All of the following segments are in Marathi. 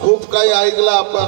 खूप काही ऐकलं आपण.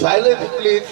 सायलेंट प्लीज,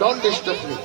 डोंट डिस्टर्ब मी.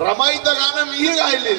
रमाईचं गाणं मीही गायले.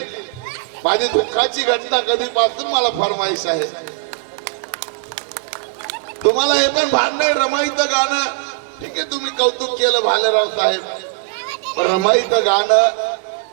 माझी दुःखाची घटना कधीपासून मला फरमाईश आहे. तुम्हाला हे पण भान नाही. रमाईचं गाणं ठीक आहे, तुम्ही कौतुक केलं भालेराव साहेब, पण रमाईचं गाणं,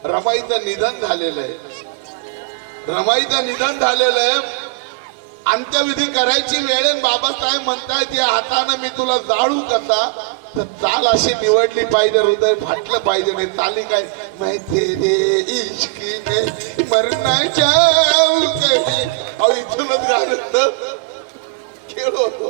रमाईचं निधन झालेलं आहे. रमाईचं निधन झालेलं आहे. अंत्यविधी करायची वेळ बाबासाहेब म्हणतायत या हातानं मी तुला जाळू कसा, तर चाल अशी निवडली पाहिजे, हृदय फाटलं पाहिजे. नाही चाली काय माहिती रे इश्की में मरना जाऊ कधी. अहो इथूनच गाणं खेळ होतो.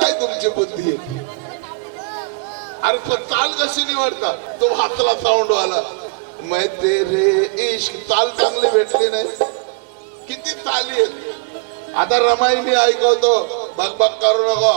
काय तुमची बुद्धी आहे? अरे पण चाल कशी निवडता? तो हातला साऊंड वाला मैं तेरे इश्क, चाल चांगली भेटली नाही. किती चाली आहेत. आता रमाई मी ऐकवतो, बघ बघ करू नको.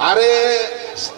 अरे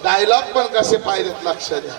डायलॉग पण कसे पाहिजेत लक्ष द्या.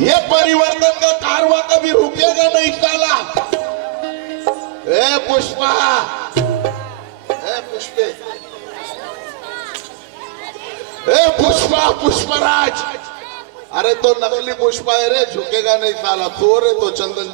ये परिवर्तन का कारवा कभी रुकेगा नहीं साला. ए पुष्पा, ए पुष्पे, ए पुष्पा, पुष्पराज. अरे तो नकली पुष्पा है रे, झुकेगा नहीं साला. चोर है तो, चंदन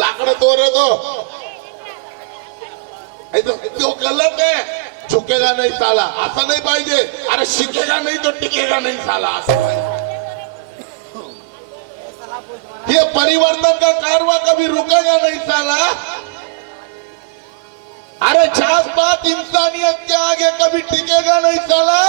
लाकड़ चोर है तो. तो गलत है. झुकेगा नहीं साला असं नाही पाहिजे. अरे शिकेगा नहीं तो टिकेगा नहीं साला असं पाहिजे. ये परिवर्तन का कारवा कभी रुकेगा नहीं साला. अरे जात पात इंसानियत के आगे कभी टिकेगा नहीं साला.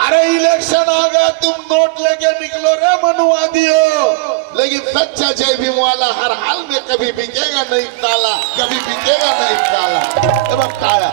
अरे इलेक्शन आ गया, तुम नोट लेके निकलो रे मनुवादियों, लेकिन सच्चा जय भीम वाला हर हाल में कभी बिकेगा नहीं साला, कभी बिकेगा नहीं साला. हे बघ टाळ्या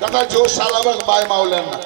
कसा जोश आला बघ बाय मावल्यांना.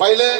पहिले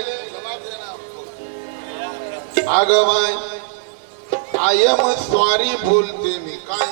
आग माय आय एम सॉरी बोलते मी काय.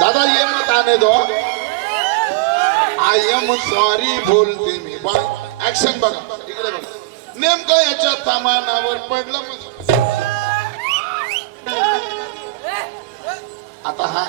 दादा ये मत आने दो. आय एम सॉरी बोलते मी बाय. ऍक्शन बघा इकडे बघा. नेमकं याच्या सामानावर पडलं. आता हा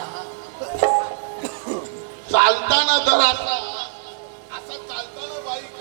चालताना जर आता असं चालताना बाईक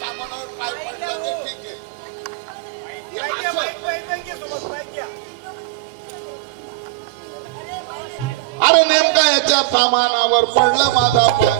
सामानावर पाय पडला तर ठीक आहे. अरे नेमका याच्या सामानावर पडला माझा पाय.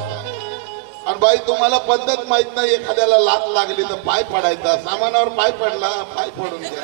आणि बाई तुम्हाला पद्धत माहित नाही, एखाद्याला लात लागली तर पाय पडायचा. सामानावर पाय पडला, पाय पडून द्या.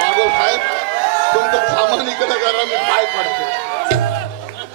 बाबू साहेब तुमचं सामान इकडे करा, मी पाय पडते.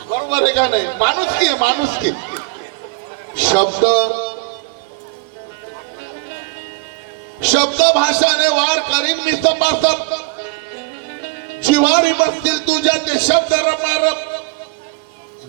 बरोबर आहे का नाही? माणुसकी आहे, माणुसकी. शब्द शब्द भाषाने वार करीन मी सपासप. जिव्हारी बसतील तुझ्या ते शब्द रमारप.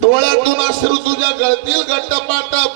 डोळ्यातून अश्रू तुझ्या गळतील गट्टपाटप.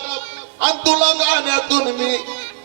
आणि तुला गाण्यातून मी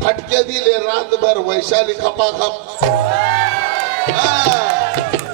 फटके दिले रातभर वैशाली खपाखप.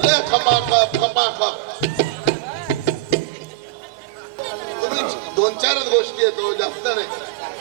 ले खपाखप खपाखप. दोन चारच गोष्टी आहेत, जास्त नाही.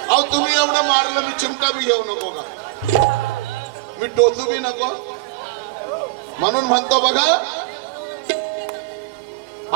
अहो तुम्ही एवढं मारलं, मी चिमटा बी घेऊ नको का, मी टोचू बी नको. म्हणून म्हणतो बघा.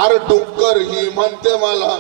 अरे डुक्कर ही म्हणते मला.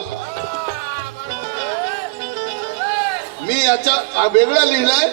मी याच्या वेगळं लिहिलंय.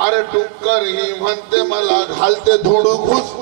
अरे डुक्कर ही म्हणते मला घालते धुडू घुस.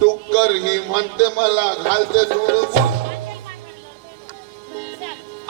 डुक्कर ही म्हणते मला घालते धुडू घुस.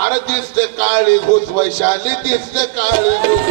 अरे दिसते काळी घुस वैशाली, दिसते काळी घुस,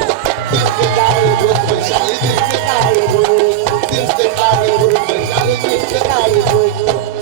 दिसते काळी घुस वैशाली, दिसते काळी घुस, दिसते काळी घुस वैशाली, दिसते काळी घुस,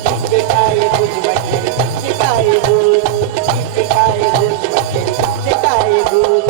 दिसते काळी घुस वैशाली, दिसते काळी घुस, दिसते काळी घुस वैशाली, दिसते काळी घुस.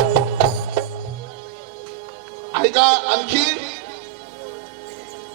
ऐका आणखी.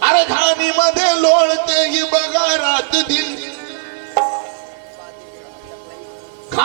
अरे घाणी मध्ये लोळते ही बघा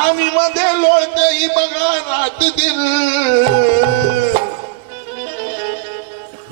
खाणी मध्ये लोळते ही बघा रात दिन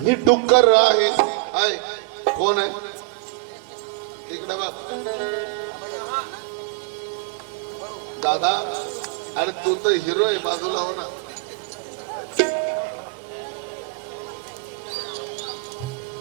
ही डुक्कर आहे कोण आहे इकडे बघ दादा अरे तू तर हिरो आहे बाजूला हो ना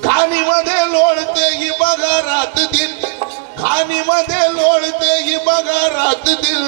खाणी मध्ये लोळते ही बघा रात दिन खाणी मध्ये लोळते ही बघा रात दिन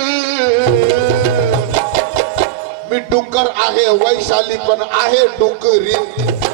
मी डुक्कर आहे वैशाली पण आहे डुकरी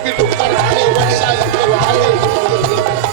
मी डुक्कर आहे वैशाली पण आहे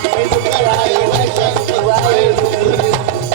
मी डुक्कर आहे वैशाली पण आहे डुकरी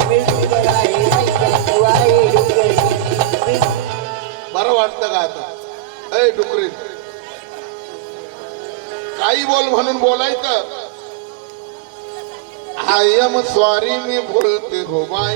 मी डुक्कर आहे वैशाली पण आहे डुकरी बरं वाटतं का आता ए डुकरी काही बोल म्हणून बोलायचं आय एम सॉरी मी बोलते हो बाय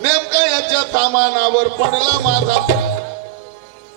नेमका याच्या सामानावर पडला माझा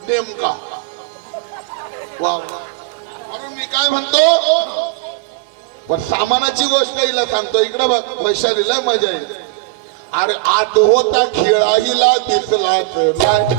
नेमका वा म्हणून मी काय म्हणतो पण सामानाची गोष्ट हिला सांगतो इकडे बघ वैशालीला मजा येईल अरे आत होता खेळाहीला दिसलाच नाही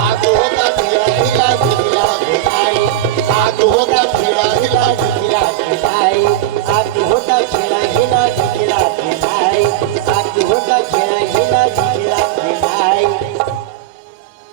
आत होता खेळाहीला दिसलाच नाही आत होता खेळाहीला दिसलाच नाही आत होता खेळाहीला दिसलाच नाही आत होता खेळाहीला दिसलाच नाही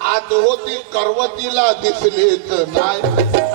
आत होती करवतीला दिसलेच नाही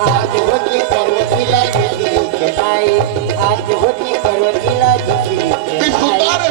आत होती करवतीला दिसलेच नाही आत होती करवतीला दिसलेच नाही सुतार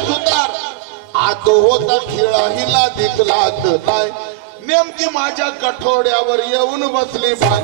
आत होता खेळाहीला दिसलाच नाही नेमकी माझ्या कठोड्यावर येऊन बसली बाय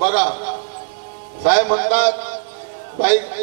बघा साहेब म्हणतात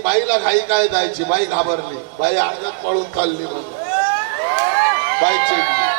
बाईला घाई काय जायची बाई घाबरली बाई आगत पळून चालली बाई चिडली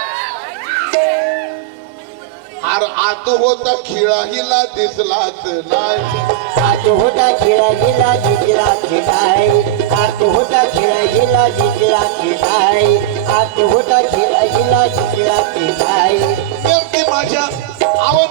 अरे आत होता खेळाहीला दिसलाच नाही आत होता खेळाहीला दिसलाच नाही आत होता खेळाहीला दिसलाच नाही आत होता खेळाहीला दिसलाच नाही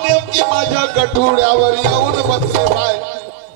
नेमकी माझ्या गठुड्यावर येऊन बसले बाय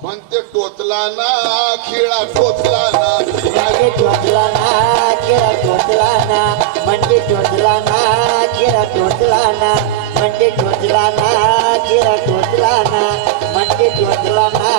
म्हणते टोचला ना खिळा टोचला ना म्हणजे टोचला ना खिळा टोचला ना म्हणजे टोचला ना खिळा टोचला ना म्हणजे टोचला ना खिळा टोचला ना म्हणजे टोचला ना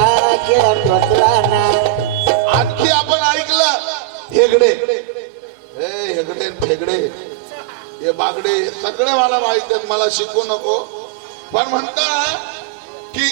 खिळा टोचला ना आणखी आपण ऐकलं हेगडे हेगडे फेगडे हे बागडे सगळे मला माहित आहेत मला शिकू नको पण म्हणता की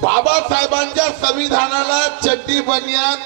बाबासाहेबांच्या संविधानाला चड्डी बनियान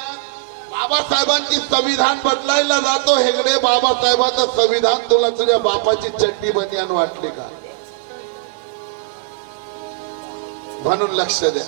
बाबासाहेबांची संविधान बदलायला जातो हेगडे बाबासाहेबांचं संविधान तुला तुझ्या बापाची चड्डी बनियान वाटली का म्हणून लक्ष द्या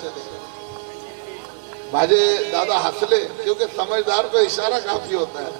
माझे दादा हसले क्योंकि समझदार को इशारा काफी होता है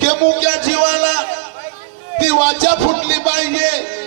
के मुक्या जीवाला ती वाचा फुटली पाहिजे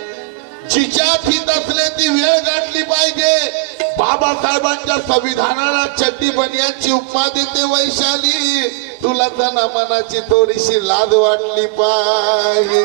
जिच्या फित असले ती वेळ गाठली पाहिजे बाबासाहेबांच्या संविधानाला चड्डी बनियांची उपमा देते वैशाली तुला त्यांना मनाची थोडीशी लाज वाटली पाहिजे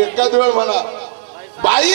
एकाच वेळ म्हणा बाई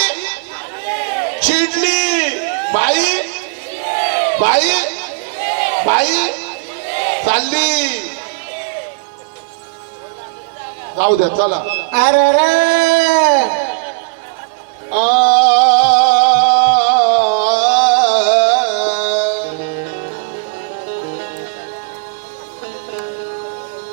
चिडली बाई बाई बाई चालली जाऊ द्या चला अरे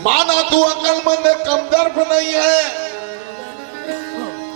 माना तू अक्लमंद कमदर्फ नहीं है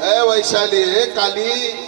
ए वैशाली ए काली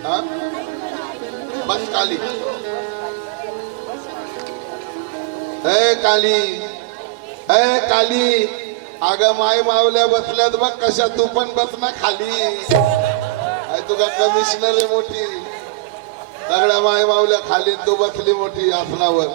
हाँ? बस काली ए काली अगं माय मावल्या बसल्यात बघ कशा तू पण बस ना खाली तुझा कमिशनर आहे मोठी सगळ्या माय मावल्या खाली तू बसली मोठी आसनावर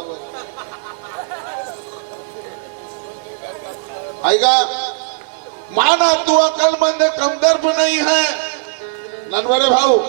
ऐका माना तू अकलमंद कमदर्फ नहीं है ननवरे भाऊ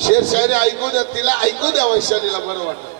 शेर शायरी ऐकू द्या तिला ऐकू द्या वैशालीला बरं वाटत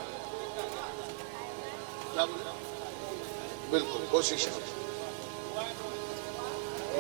बिल्कुल कोशिश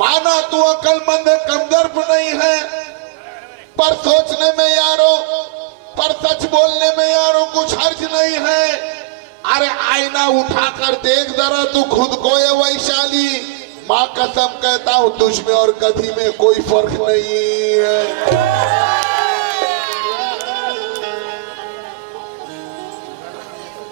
माना तू अक्लमंद कमदर्प नहीं है, पर सोचने में यारो, पर सच बोलने में यारो कुछ हर्ज नहीं है। अरे आईना उठाकर देख जरा तू खुद को ये वैशाली, माँ कसम कहता हूँ तुझ में और कभी में कोई फर्क नहीं है।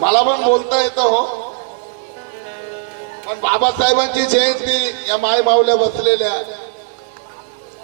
मला पण बोलता येतं हो, पण बाबासाहेबांची जयंती या माय माऊल्या बसलेल्या,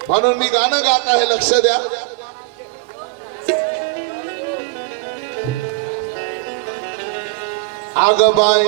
म्हणून मी गाणं गात आहे, लक्ष द्या। आग बाय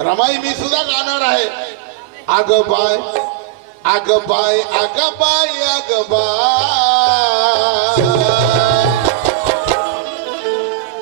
रमाई मी सुद्धा गाणार आहे। आग बाय आग बाय आग बाय आग बाय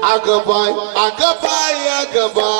आग बाय आग बाय आग बाय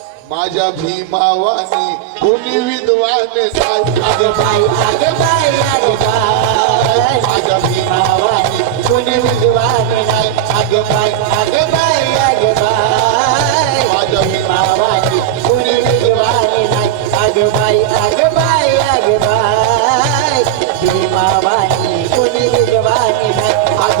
माझ्या भीमावानी कुणी विद्वान नाही। आग बाय आग बाय आग बाय माझ्या भीमावानी कुणी विद्वान नाही। आग बाय आग बाय आग बाय माझ्या भीमावानी कुणी विद्वान नाही। आग बाय आग बाय आग बाय भीमावानी कुणी विद्वान नाही। आग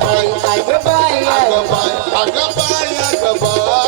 बाय आग बाय आग बाय आग बाय आग बाय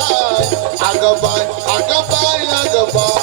आग बाय आग बाय आग बाय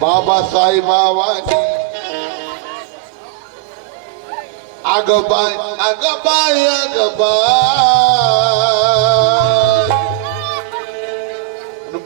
बाबासाहेबांनी आग बाय आग बाय आग बाय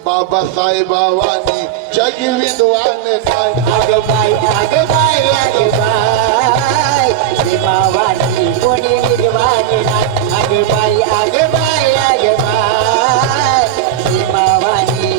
बाबासाहेबांनी जग विद्वान नाही। आग बाय आग बाय आग बाय भीमावानी कोणी विद्वान नाही। आग बाय आग बाय आग बाय भीमावानी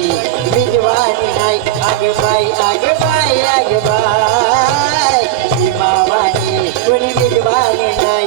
विद्वान नाही। आग बाय आग बाय आग बाय भीमावानी कोणी विद्वान नाही।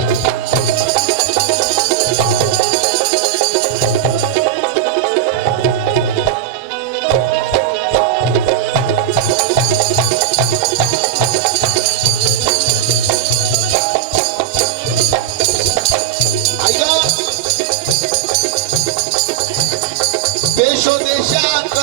देशोदेशात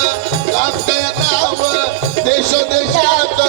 गाजतंय नाव, देशोदेशात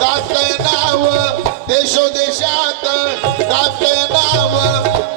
गाजतंय नाव, देशोदेशात गाजतंय नाव,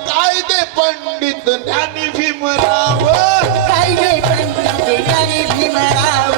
कायदे पंडित ज्ञानी भीमराव। कायदे पंडित ज्ञानी भीमराव,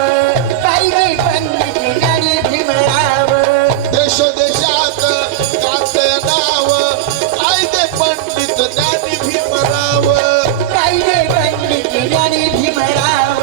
कायदे पंडित ज्ञानी भीमराव। देशोदेशात गाजतंय नाव, कायदे पंडित ज्ञानी भीमराव। कायदे पंडित ज्ञानी भीमराव,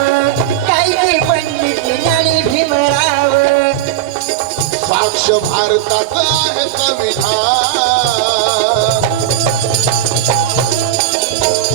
कायदे पंडित ज्ञानी भीमराव। साक्ष भारताचं आहे संविधान,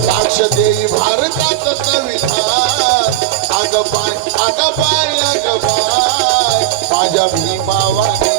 साक्ष देई भारताचं संविधान। आग बाय आग बाय आग बाय माझ्या भीमावानी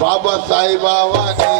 बाबासाहेबांनी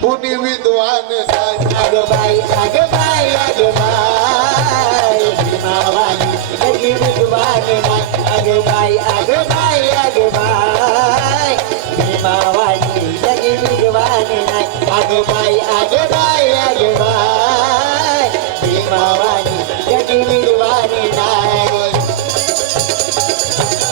कुणी विद्वान नाही। आग बाय आग बाय आग बाय भीमावानी कधी विद्वान नाही। आग बाय आग बाय आग बाय भीमावानी कधी विद्वान नाही। आग बाय आग बाय आग बाय भीमावानी कधी विद्वान नाही।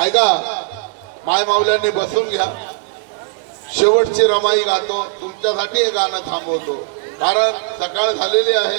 ऐका माय माऊल्यांनी बसून घ्या, शेवटची रमाई गातो, तुमच्यासाठी हे गाणं थांबवतो, कारण सकाळ झालेली आहे।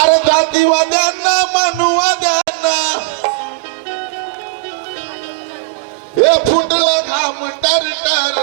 अरे जातीवाद्यांना मनुवाद्यांना हे फुटलं घाम टरटर,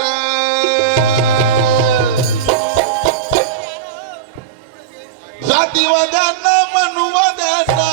जातीवाद्यांना मनुवाद्यांना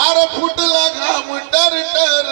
अरे फुटला घाम टरटर।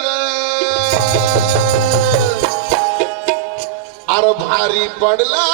अरे भारी पडला,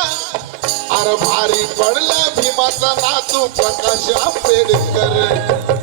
अरे भारी पडला भीमाचा नातू प्रकाश आंबेडकर।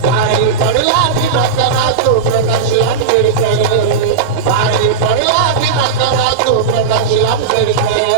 भारी पडला भीमाचा नातू प्रकाश आंबेडकर, भारी पडला भीमाचा नातू प्रकाश आंबेडकर,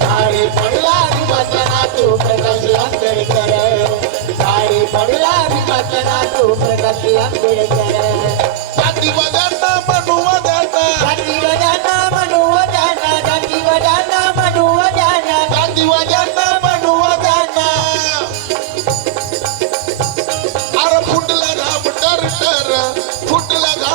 भारी पडला भीमाचा नातू प्रकाश आंबेडकर, भारी पडला भीमाचा नातू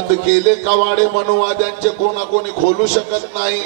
बंद केले कवाडे मनोवाद्यांचे कोणी खोलू शकत नाही.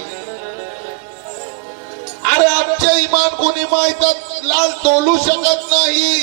अरे आमचे इमान कोणी माहितात लाल तोलू शकत नाही.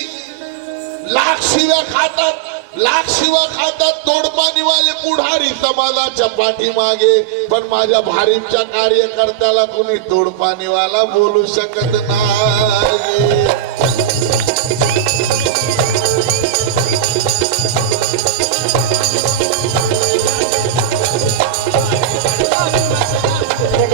लाख शिव्या खातात तोडपाणीवाले पुढारी समाजाच्या पाठीमागे, पण माझ्या भारीपच्या कार्यकर्त्याला कोणी तोडपाणीवाला बोलू शकत नाही.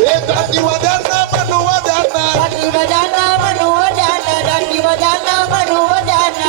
हे जातीवाद्यांना मनोवाद्यांना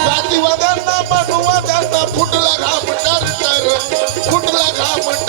जातीवाद्यांना फुटला घाम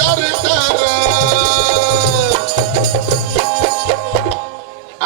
टर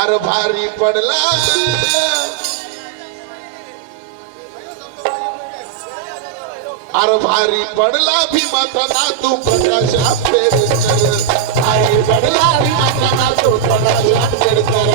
अरे भारी पडला. अरे भारी पडला भीमाचा नातू प्रकाश आंबेडकर. भारी पडला भीमाचा नातू प्रकाश आंबेडकर.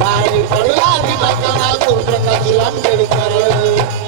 भारी पडला भीमाचा नातू प्रकाश आंबेडकर.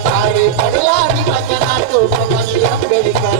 भारी पडला भीमाचा नातू प्रकाश आंबेडकर.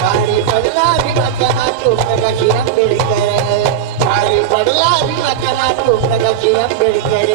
भारी पडला भीमाचा नातू प्रकाश आंबेडकर. भारी पडला भीमाचा नातू प्रकाश आंबेडकर.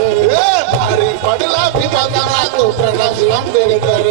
भारी पडला भीमाचा नातू प्रकाश आंबेडकर.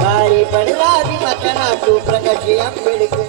भारी पडला भीमाचा नातू प्रकाश आंबेडकर.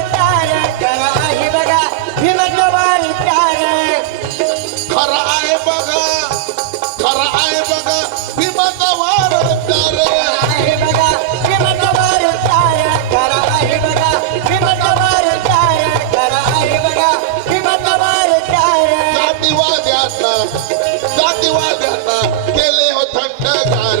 जातीवाद्यांना केले हो थंडगार.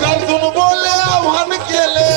गरजून बोलले आव्हान केले.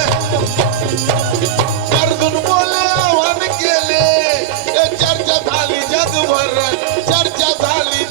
चर्चा झाली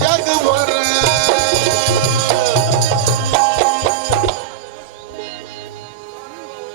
जगभर.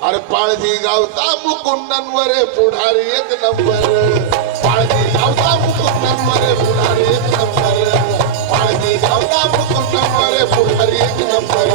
अरे पाळजी गावचा मुकुंदनवर पुढारी एक नंबर. पाळजी गावचा मुकुंदनवर पुढारी एक नंबर. पाळजी गावचा मुकुंदनवर पुढारी एक नंबर.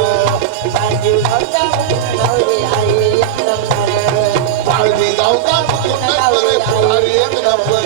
पाळजी गावचा मुकुंदनवर पुढारी एक नंबर.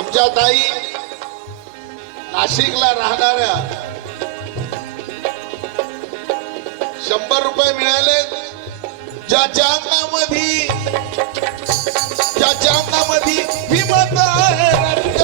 आमच्या ताई नाशिकला राहणाऱ्या 100 रुपये मिळाले. ज्याच्या अंगामध्ये हिंमत आहे रक्त.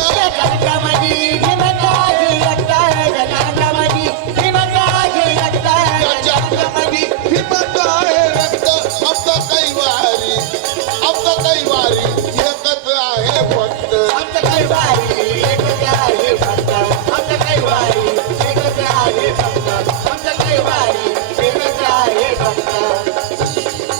हिम्मत आहे रक्त. आमचं काही वारी एकच आहे फक्त.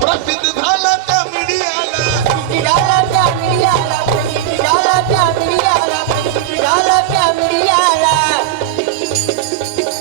प्रसिद्ध झाला त्या मीडियाला.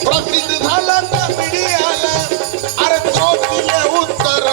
प्रसिद्ध झाला त्या मीडियाला. अरे चोख दिले उत्तर.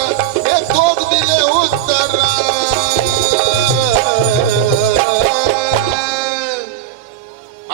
हे चोख दिले उत्तर.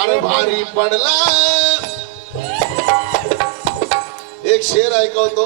अरे भारी पडला. एक शेर ऐकवतो.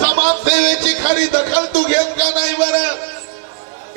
समाजसेवेची खरी दखल तू घेत का नाही बरं?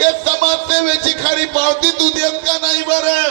हे समाजसेवेची खरी पावती तू देत का नाही बरं?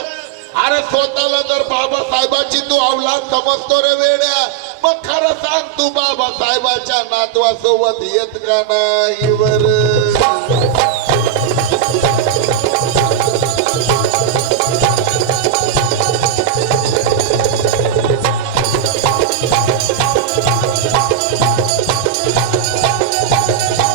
अरे स्वतःला जर बाबासाहेबाची तू अवलाद समजतो रे वेड्या, मग खरं सांग तू बाबासाहेबाच्या नातवासोबत येत का नाही बरं?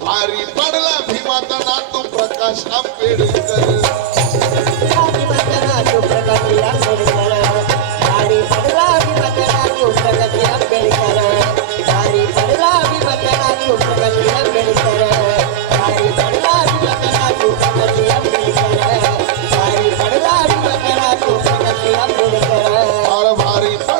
भारी पडला भीमाचा नातू प्रकाश आंबेडकर.